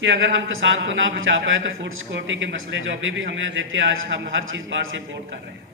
कि अगर हम किसान को ना बचा पाए तो फूड सिक्योरिटी के मसले जो अभी भी हमें देखे, आज हम हर चीज़ बाहर से इम्पोर्ट कर रहे हैं।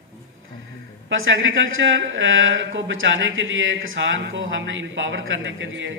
बस एग्रीकल्चर को बचाने के लिए, किसान को हमने इम्पावर करने के लिए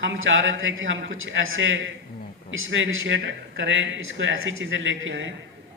हम चाह रहे थे कि हम कुछ ऐसे इसमें इनिशिएट करें, इसको ऐसी चीज़ें लेके आएँ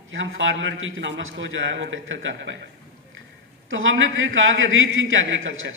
कि हम फार्मर की इकोनॉमिक्स को जो है वो बेहतर कर पाए। तो हमने फिर कहा कि रीथिंक एग्रीकल्चर,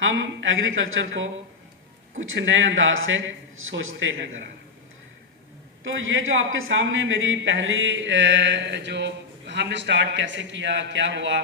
हम एग्रीकल्चर को कुछ नए अंदाज से सोचते हैं ज़रा। तो ये जो आपके सामने मेरी पहली जो हमने स्टार्ट कैसे किया, क्या हुआ,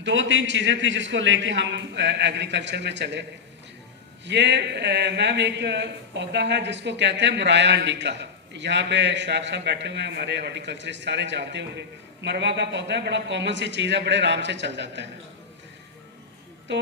2-3 चीज़ें थी जिसको लेके हम एग्रीकल्चर में चले। ये मैम एक पौधा है जिसको कहते हैं मुराया इंडिका। यहाँ पे शुएब साहब बैठे हुए हैं, हमारे हॉर्टिकल्चरिस्ट सारे जानते होंगे। मरवा का पौधा है, बड़ा कॉमन सी चीज़ है, बड़े आराम से चल जाता है। तो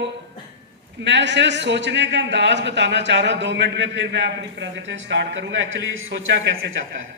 मैं सिर्फ सोचने का अंदाज बताना चाह रहा हूँ 2 मिनट में, फिर मैं अपनी प्रेजेंटेशन स्टार्ट करूँगा। एक्चुअली सोचा कैसे जाता है,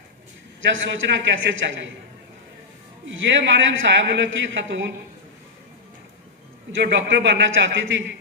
जब सोचना कैसे चाहिए। ये हमारे हमसाया मुल्क की खतून जो डॉक्टर बनना चाहती थी,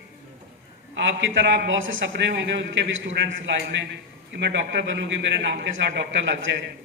आपकी तरह बहुत से सपने होंगे उनके भी स्टूडेंट्स लाइफ में कि मैं डॉक्टर बनूंगी, मेरे नाम के साथ डॉक्टर लग जाए।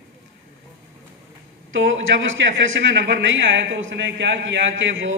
तो जब उसके एफएससी में नंबर नहीं आए तो उसने क्या किया कि वो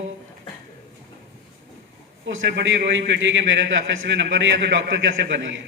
उससे बड़ी रोई पीटी कि मेरे तो एफएससी में नंबर नहीं है तो डॉक्टर कैसे बनेंगे।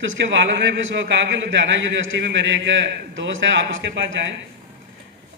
तो उसके वालिद ने भी उसको कहा कि लुधियाना यूनिवर्सिटी में मेरे एक दोस्त है, आप उसके पास जाएं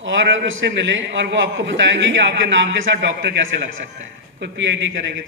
और उससे मिलें और वो आपको बताएंगे कि आपके नाम के साथ डॉक्टर कैसे लग सकता है, कोई पीएचडी करेंगे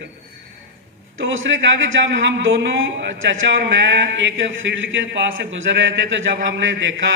तो उसने कहा कि जब हम दोनों, चाचा और मैं, एक फील्ड के पास से गुजर रहे थे, तो जब हमने देखा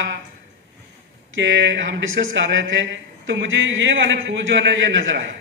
कि हम डिस्कस कर रहे थे तो मुझे ये वाले फूल जो है ना ये नज़र आए।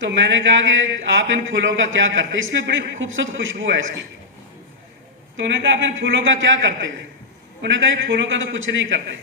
तो मैंने कहा कि आप इन फूलों का क्या करते हैं, इसमें बड़ी खूबसूरत खुशबू है इसकी। तो उन्होंने कहा आप इन फूलों का क्या करते हैं। उन्होंने कहा ये फूलों का तो कुछ नहीं करते,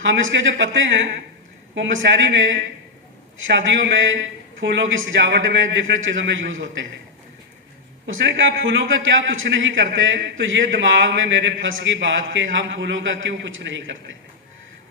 हम इसके जो पत्ते हैं वो मसहरी में, शादियों में, फूलों की सजावट में, डिफरेंट चीज़ों में यूज़ होते हैं। उसने कहा फूलों का क्या कुछ नहीं करते। तो ये दिमाग में मेरे फंस गई बात कि हम फूलों का क्यों कुछ नहीं करते।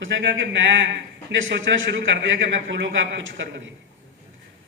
उसने कहा कि मैंने सोचना शुरू कर दिया कि मैं फूलों का अब कुछ करूँगी।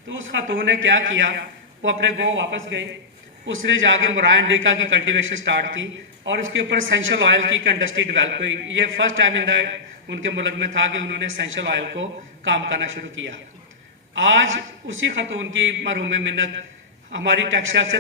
तो उस खातून ने क्या किया, वो अपने गाँव वापस गई, उसने जाके मुराया इंडिका की कल्टीवेशन स्टार्ट की और उसके ऊपर एसेंशियल ऑयल की इंडस्ट्री डेवलप हुई। ये फर्स्ट टाइम उनके मुल्क में था कि उन्होंने एसेंशियल ऑयल को काम करना शुरू किया। आज उसी खतून की मरहूम मिन्नत हमारी टेक्सटाइल से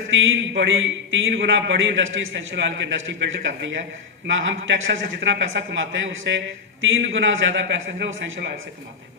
3 गुना बड़ी इंडस्ट्री, एसेंशियल ऑयल की इंडस्ट्री बिल्ड कर दी है। हम टेक्सटाइल से जितना पैसा कमाते हैं उससे 3 गुना ज़्यादा पैसे वो एसेंशियल ऑयल से कमाते हैं।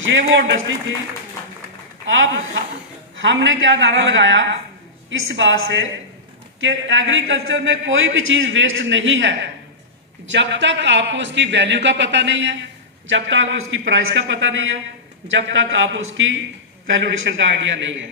ये वो इंडस्ट्री थी। अब हमने क्या नारा लगाया इस बात से कि एग्रीकल्चर में कोई भी चीज़ वेस्ट नहीं है जब तक आपको उसकी वैल्यू का पता नहीं है, जब तक उसकी प्राइस का पता नहीं है, जब तक आप उसकी वैल्यूएशन का आइडिया नहीं है।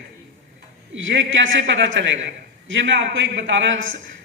ये कैसे पता चलेगा, ये मैं आपको एक बता रहा हूँ।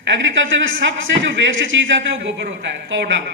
एग्रीकल्चर में सबसे जो वेस्ट चीज़ आती है वो गोबर होता है, काऊ डंग।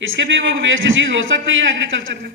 इसके भी वो वेस्ट चीज़ हो सकती है एग्रीकल्चर में।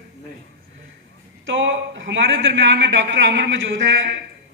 तो हमारे दरमियान में डॉक्टर आमर मौजूद है,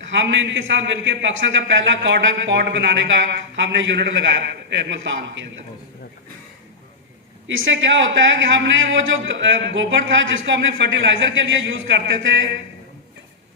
हमने इनके साथ मिलकर पाकिस्तान का पहला काऊ डंग पॉट बनाने का हमने यूनिट लगाया मुल्तान के अंदर। इससे क्या होता है कि हमने वो जो गोबर था जिसको हमने फर्टिलाइजर के लिए यूज करते थे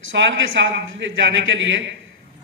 सॉइल के साथ जाने के लिए,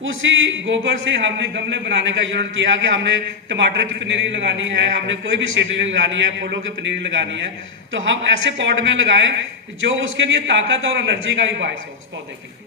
उसी गोबर से हमने गमले बनाने का यूनिट किया कि हमने टमाटर की पनीरी लगानी है, हमने कोई भी सीडलिंग लगानी है, फूलों की पनीरी लगानी है, तो हम ऐसे पॉट में लगाएं जो उसके लिए ताकत और एनर्जी का भी बायस हो उस पौधे के लिए।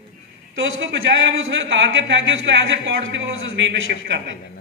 तो उसको बजाय हम उसको उतार के फेंके, उसको एज ए पॉट के उस जमीन में शिफ्ट कर दें।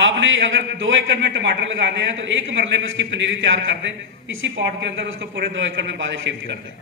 आपने अगर 2 एकड़ में टमाटर लगाने हैं तो 1 मरले में उसकी पनीरी तैयार कर दें, इसी पॉट के अंदर उसको पूरे 2 एकड़ में बाद शिफ्ट कर दें।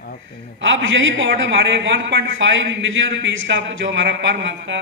अब यही पॉट हमारे 1.5 मिलियन रुपीस का जो हमारा पर मंथ का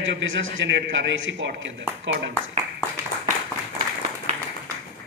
जो बिजनेस जनरेट कर रहे हैं इसी पॉट के अंदर कॉर्डन से।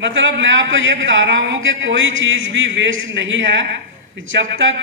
मतलब मैं आपको ये बता रहा हूँ कि कोई चीज़ भी वेस्ट नहीं है जब तक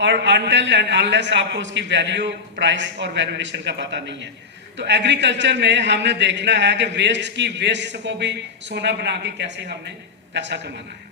और अनटिल एंड अनलेस आपको उसकी वैल्यू, प्राइस और वैल्यूएशन का पता नहीं है। तो एग्रीकल्चर में हमने देखना है कि वेस्ट को भी सोना बना के कैसे हमने पैसा कमाना है।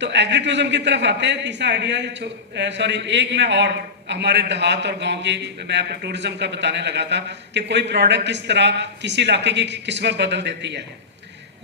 तो एग्रीटूरिज्म की तरफ आते हैं। तीसरा आइडिया सॉरी एक मैं और हमारे देहात और गांव की मैं आपको टूरिज्म का बताने लगा था कि कोई प्रोडक्ट किस तरह किसी इलाके की किस्मत बदल देती है।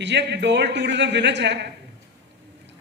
ये डोल टूरिज्म विलेज है।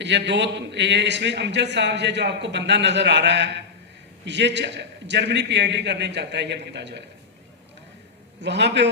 ये इसमें अमजद साहब, ये जो आपको बंदा नजर आ रहा है, ये जर्मनी पीएचडी करने चाहता है। ये बंदा जो है वहाँ पे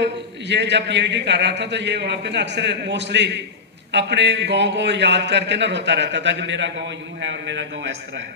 ये जब पीएचडी कर रहा था तो ये वहाँ पे ना अक्सर मोस्टली अपने गांव को याद करके ना रोता रहता था कि मेरा गांव यूं है और मेरा गांव इस तरह है।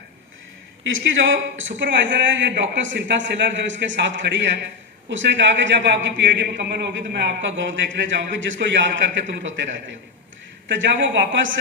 इसकी जो सुपरवाइजर है ये डॉक्टर सिंथा सिलर जो इसके साथ खड़ी है, उसने कहा कि जब आपकी पीएचडी मुकम्मल होगी तो मैं आपका गांव देखने जाऊंगी जिसको याद करके तुम रोते रहते हो। तो जब वो वापस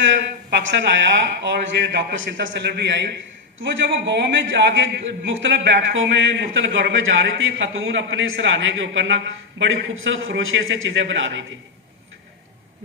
पाकिस्तान आया और ये डॉक्टर सिंथा सिलर भी आई, तो वो जब वो गाँव में जाके मुख्तलिफ बैठकों में मुख्तलिफ घरों में जा रही थी, खतून अपने सराहने के ऊपर ना बड़ी खूबसूरत खरोशिये से चीज़ें बना रही थी।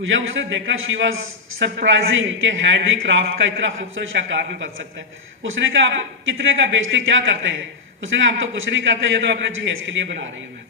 जब उसने देखा शी वॉज सरप्राइजिंग के हैंडी क्राफ्ट का इतना खूबसूरत शाहकार भी बन सकता है। उसने कहा आप कितने का बेचते, क्या करते हैं? उसने कहा हम तो कुछ नहीं करते, ये तो अपने जहेज के लिए बना रही हूँ मैं।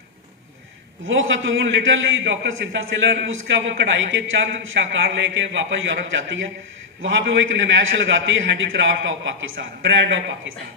वो खतून लिटरली डॉक्टर सिंथा सिलर उसका वो कढ़ाई के चंद शाहकार लेके वापस यूरोप जाती है। वहाँ पे वो एक नुमाइश लगाती है handy craft of Pakistan, brand of Pakistan.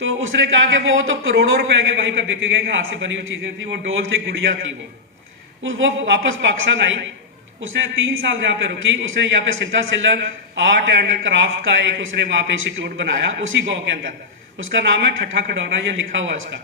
तो उसने कहा कि वो तो करोड़ों रुपए के वहीं पे बिक गए, हाथ से बनी हुई चीज़ें थी, वो डोल थी, गुड़िया थी। वो वापस पाकिस्तान आई, उसने 3 साल यहाँ पे रुकी। उसने यहाँ पे सिंथा सिलर आर्ट एंड क्राफ्ट का एक उसने वहाँ पे इंस्टीट्यूट बनाया उसी गांव के अंदर। उसका नाम है ठट्ठा खडौना, ये लिखा हुआ है इसका।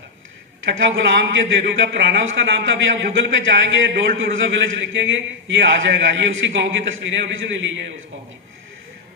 ठट्ठा गुलाम के देरू का पुराना उसका नाम था। अभी आप गूगल पे जाएंगे डोल टूरिज्म विलेज लिखेंगे ये आ जाएगा। ये उसी गाँव की तस्वीरें ओरिजिनली है उस गाँव की।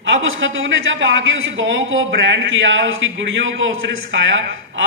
अब उस खतून ने जब आगे उस गांव को ब्रांड किया, उसकी गुड़ियों को उसने सिखाया,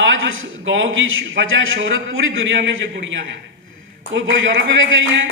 आज उस गांव की वजह शोहरत पूरी दुनिया में ये गुड़ियां हैं। वो यूरोप में गई हैं,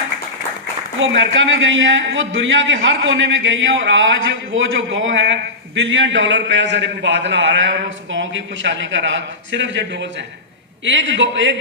वो अमेरिका में गई हैं, वो दुनिया के हर कोने में गई हैं। और आज वो जो गांव है $बिलियन पे ज़र मुबादला आ रहा है। और उस गांव की खुशहाली का राज सिर्फ ये डोल्स हैं। एक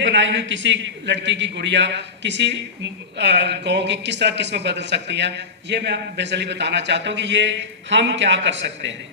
बनाई हुई किसी लड़की की गुड़िया किसी गांव की किस तरह किस्मत बदल सकती है, ये मैं बेसिकली बताना चाहता हूँ कि ये हम क्या कर सकते हैं।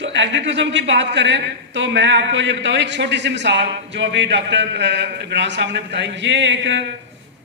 तो एग्रीटूरिज्म की बात करें तो मैं आपको ये बताऊँ एक छोटी सी मिसाल जो अभी डॉक्टर इमरान साहब ने बताई। ये एक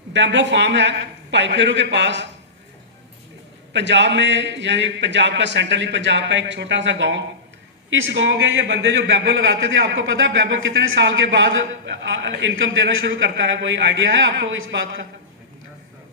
बैम्बो फार्म है भाई फेरू के पास, पंजाब में, यानी पंजाब का सेंट्रली पंजाब का एक छोटा सा गाँव। इस गांव के ये बंदे जो बैम्बो लगाते थे, आपको पता है बैम्बो कितने साल के बाद इनकम देना शुरू करता है? कोई आइडिया है आपको इस बात का?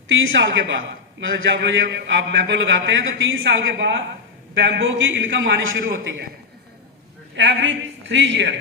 3 साल के बाद, मतलब जब ये आप बैम्बो लगाते हैं तो 3 साल के बाद बैम्बो की इनकम आनी शुरू होती है, एवरी 3 ईयर।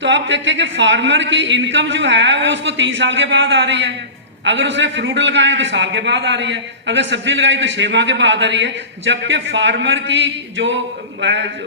तो आप देखिए कि फार्मर की इनकम जो है वो उसको 3 साल के बाद आ रही है। अगर उसने फ्रूट लगाए तो साल के बाद आ रही है, अगर सब्जी लगाई तो 6 माह के बाद आ रही है। जबकि फार्मर की जो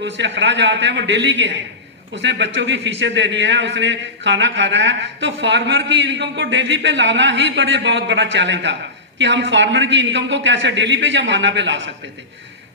उसे अखराजात हैं वो डेली के हैं। उसने बच्चों की फीसें देनी है, उसने खाना खाना है। तो फार्मर की इनकम को डेली पे लाना ही बहुत बड़ा चैलेंज था कि हम फार्मर की इनकम को कैसे डेली पे या माना पे ला सकते थे।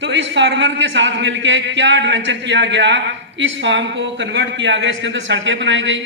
तो इस फार्मर के साथ मिलके क्या एडवेंचर किया गया, इस फार्म को कन्वर्ट किया गया। इसके अंदर सड़कें बनाई गई,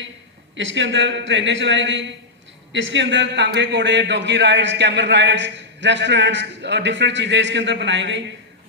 इसके अंदर ट्रेनें चलाई गई, इसके अंदर तांगे घोड़े, doggy rides, camel rides, restaurants और डिफरेंट चीज़ें इसके अंदर बनाई गई।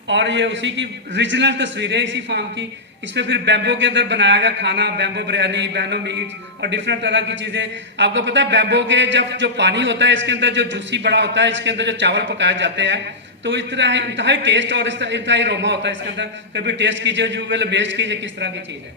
और ये उसी की रीजनल तस्वीरें इसी फार्म की। इस पर फिर बैम्बो के अंदर बनाया गया खाना, बैम्बो बिरयानी, बैम्बो मीट और डिफरेंट तरह की चीज़ें। आपको पता है बैम्बो के जब जो पानी होता है इसके अंदर जो जूसी बड़ा होता है, इसके अंदर जो चावल पकाए जाते हैं तो इस तरह इंतहाई टेस्ट और इंतहाई रोमा होता है इसके अंदर। कभी टेस्ट कीजिए, जो वेल बेस्ट कीजिए किस तरह की चीज़ है।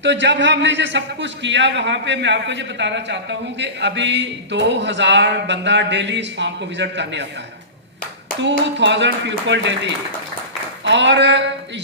तो जब हमने ये सब कुछ किया वहाँ पे मैं आपको ये बताना चाहता हूँ कि अभी 2000 बंदा डेली इस फार्म को विजिट करने आता है, 2000 पीपल डेली। और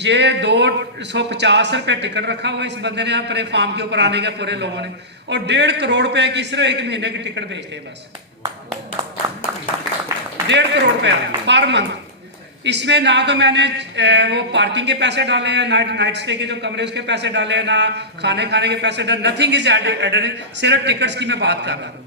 ये 250 रुपये टिकट रखा हुआ इस बंदे ने अपने फार्म के ऊपर आने का पूरे लोगों ने। और 1.5 करोड़ रुपए की सिर्फ 1 महीने की टिकट बेचते हैं बस, 1.5 करोड़ रुपया पर मंथ। इसमें ना तो मैंने वो पार्किंग के पैसे डाले हैं, नाइट स्टे के जो कमरे उसके पैसे डाले हैं, ना खाने के पैसे डाले, नथिंग इज एडेड, सिर्फ टिकट्स की मैं बात कर रहा हूँ।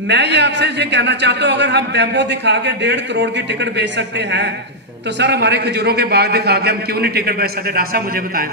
मैं ये आपसे ये कहना चाहता हूँ, अगर हम बैम्बो दिखा के 1.5 करोड़ की टिकट बेच सकते हैं तो सर हमारे खजूरों के बाग दिखा के हम क्यों नहीं टिकट बेच सकते? डॉक्टर साहब मुझे बताएं।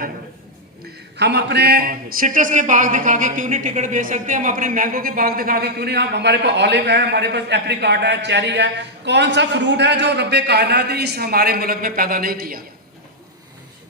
हम अपने सिट्रस के बाग दिखा के क्यों नहीं टिकट बेच सकते? हम अपने मैंगो के बाग दिखा के क्यों नहीं? हमारे पास ऑलिव है, हमारे पास एप्रिकॉट है, चेरी है। कौन सा फ्रूट है जो रब्बे कायनात इस हमारे मुल्क में पैदा नहीं किया?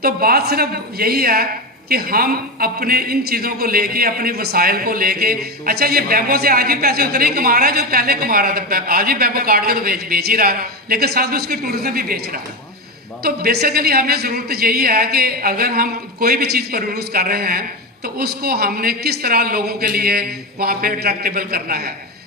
तो बात सिर्फ यही है कि हम अपने इन चीज़ों को लेके, अपने वसाइल को लेके, अच्छा ये बैम्बो से आज भी पैसे उतने ही कमा रहा है जो पहले कमा रहा था। आज भी बैम्बो काट के तो बेच ही रहा है, लेकिन साथ में उसकी टूरिज्म भी बेच रहा है। तो बेसिकली हमें ज़रूरत यही है कि अगर हम कोई भी चीज़ प्रोड्यूस कर रहे हैं तो उसको हमने किस तरह लोगों के लिए वहाँ पे अट्रैक्टेबल करना है।